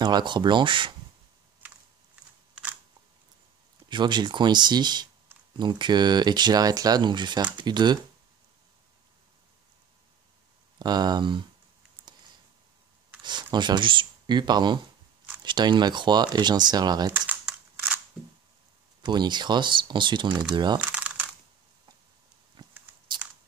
Alors la croix blanche, je vois que j'ai le coin ici, donc et que j'ai l'arête là, donc je vais faire U2. Non, je vais faire juste U, pardon. Je termine ma croix et j'insère l'arête pour une X-cross. Ensuite on les deux là.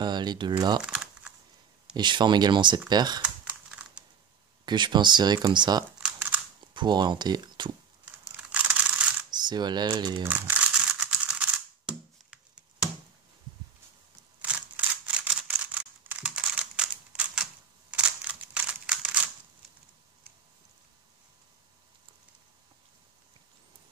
Les deux là. Et je forme également cette paire que je peux insérer comme ça pour orienter tout. COLL et...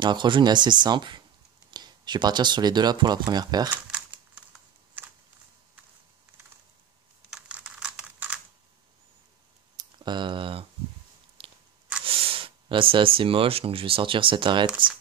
Alors, la croix jaune est assez simple. Je vais partir sur les deux là pour la première paire. Là c'est assez moche, donc je vais sortir cette arête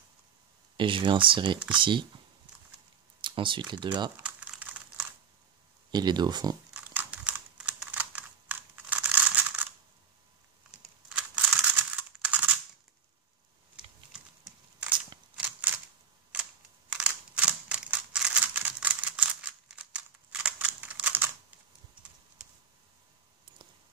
et je vais insérer ici. Ensuite les deux là et les deux au fond.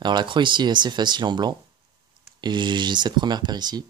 Alors la croix ici est assez facile en blanc. Et j'ai cette première paire ici.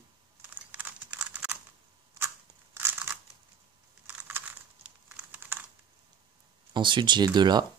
Ensuite j'ai les deux là.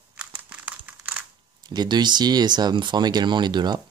Les deux ici et ça me forme également les deux là.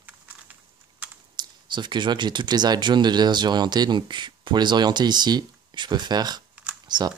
Sauf que je vois que j'ai toutes les arêtes jaunes de désorienter. Donc pour les orienter ici, je peux faire ça.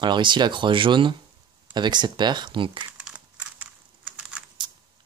Alors ici la croix jaune avec cette paire, donc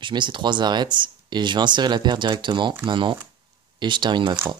je mets ces trois arêtes et je vais insérer la paire directement maintenant et je termine ma croix.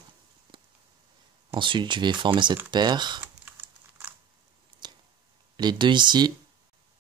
Ensuite je vais former cette paire, les deux ici,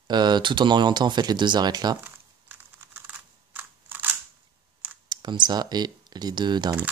tout en orientant en fait les deux arêtes là, comme ça, et les deux derniers.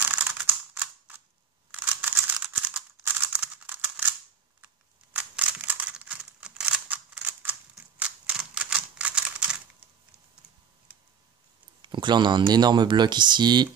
Donc là on a un énorme bloc ici.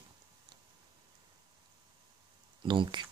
Donc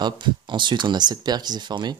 hop, ensuite on a cette paire qui s'est formée.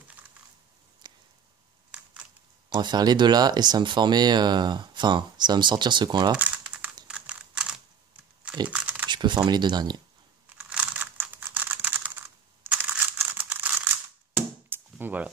On va faire les deux là et ça va me former, enfin ça va me sortir ce coin là. Et je peux former les deux derniers. Donc voilà.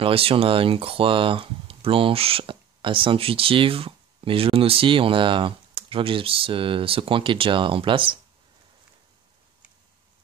Alors ici on a une croix blanche assez intuitive, mais jaune aussi. Je vois que j'ai ce coin qui est déjà en place.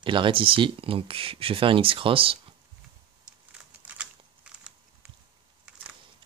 Et l'arête ici, donc je vais faire une X-cross.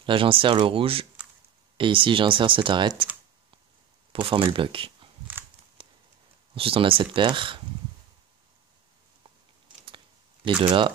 Là j'insère le rouge, et ici j'insère cette arête pour former le bloc. Ensuite on a cette paire. Les deux là.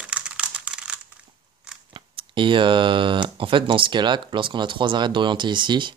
Et en fait dans ce cas-là, lorsqu'on a trois arêtes d'orienter ici,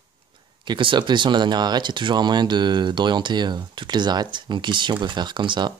quelle que soit la position de la dernière arête, il y a toujours un moyen d'orienter toutes les arêtes. Donc ici on peut faire comme ça.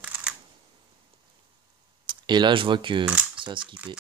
Et là je vois que ça va skipper.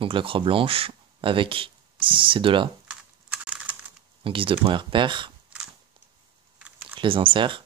Donc la croix blanche avec ces deux là en guise de première paire. Je les insère.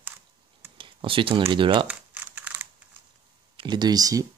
Ensuite on a les deux là. Les deux ici.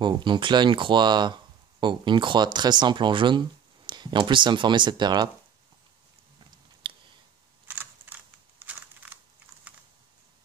Wow. Donc là, une croix, wow. Une croix très simple en jaune. Et en plus, ça me formait cette paire-là.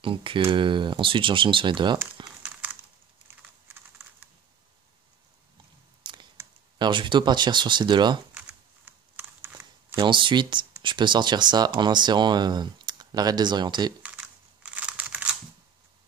Donc ensuite, j'enchaîne sur les deux là. Alors, je vais plutôt partir sur ces deux là. Et ensuite, je peux sortir ça en insérant l'arête désorientée.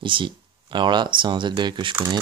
Ici. Alors là, c'est un ZBL que je connais.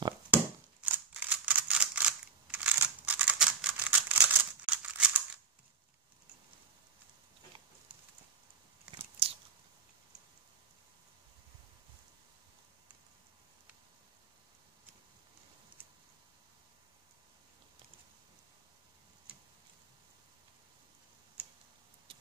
Voilà.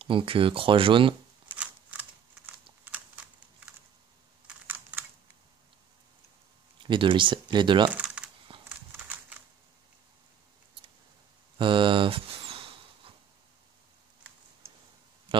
Donc croix jaune. Les deux là. Alors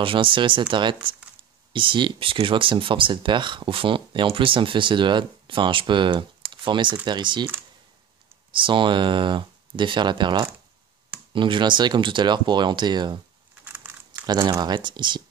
je vais insérer cette arête ici, puisque je vois que ça me forme cette paire au fond. Et en plus ça me fait ces deux là. Enfin je peux former cette paire ici, sans défaire la paire là. Donc je vais l'insérer comme tout à l'heure pour orienter la dernière arête ici.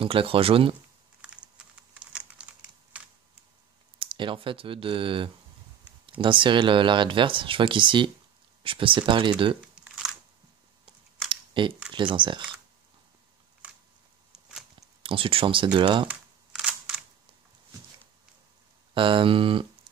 Donc la croix jaune. Et là en fait d'insérer l'arête verte, je vois qu'ici je peux séparer les deux et je les insère. Ensuite je forme ces deux là.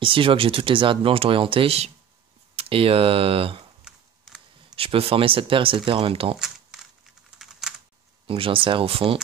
Ici je vois que j'ai toutes les arêtes blanches d'orienter et je peux former cette paire et cette paire en même temps. Donc j'insère au fond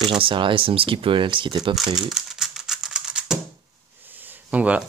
et j'insère là et ça me skip le L, ce qui n'était pas prévu. Donc voilà.